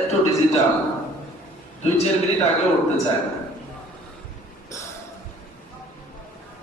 এত digital, 2-4 minute আগে উঠতে চায় না।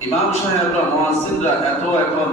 ইমাম সাহেবরা, মুয়াজ্জিনরা এত এখন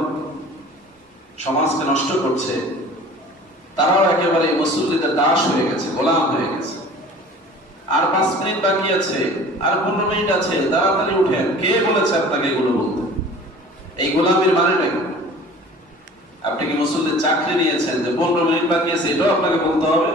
সমাজকে নষ্ট করছে, তারাও একেবারে মুসল্লিদের দাস হয়ে গেছে, গোলাম হয়ে গেছে। আর 5 মিনিট বাকি আছে, আর 15 মিনিট আছে, তাড়াতাড়ি উঠেন। কে বলেছে আপনাকে এগুলো বলতে? এই গোলামের মানে নাকি? আপনি কি মুসল্লির চাকরি নিয়েছেন যে 15 মিনিট বাকি আছে এটাও আপনাকে বলতে হবে?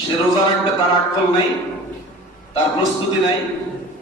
সে রোজা রাখবে, তার আক্কল নাই, তার প্রস্তুতি নাই,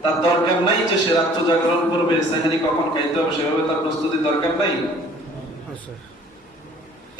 তার দরকার নাই যে সে রাত্র জাগরণ করবে, সেহরি কখন খাইতে হবে সেভাবে তার প্রস্তুতি দরকার নাই।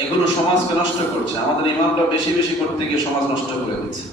এগুলো সমাজকে নষ্ট করছে। আমাদের ইমামরা বেশি বেশি করতে গিয়ে সমাজ নষ্ট করে দিচ্ছে।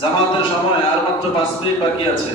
জামাতের সময় আর মাত্র 5 মিনিট বাকি আছে,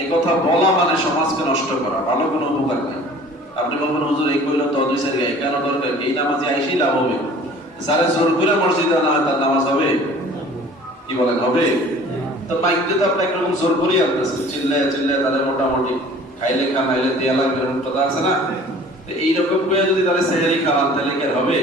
এই কথা বলা মানে সমাজকে নষ্ট করা, ভালো কোনো উপকার নেই। আপনি বলবেন হুজুর এই কইলো তো 2-4 গায়ে কেন দরকার, এই নামাজে আইসেই লাভ হবে। যারা জোর করে মসজিদে না হয় তার নামাজ হবে? কি বলেন, হবে? তো মাইকতে তো আপনি একরকম জোর করেই আনতেছেন, চিল্লায় চিল্লায় তাদের মোটামুটি খাইলে খান নাইলে দেয়া লাগবে, এরকম কথা আছে না? এইরকম করে যদি তাদের সেহরি খাওয়ান তাহলে কি হবে?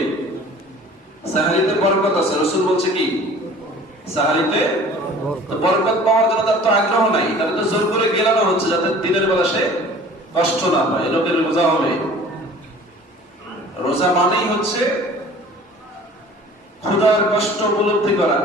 সাহারিতে বরকত আছে, রাসূল বলছে কি সাহারিতে বরকত পাওয়ার জন্য তার তো আগ্রহ নাই, তার তো জোর করে গেলানো হচ্ছে যাতে দিনের বেলা সে কষ্ট না পায়। লোকের রোজা হবে, রোজা মানেই হচ্ছে খোদার কষ্ট উপলব্ধি করা।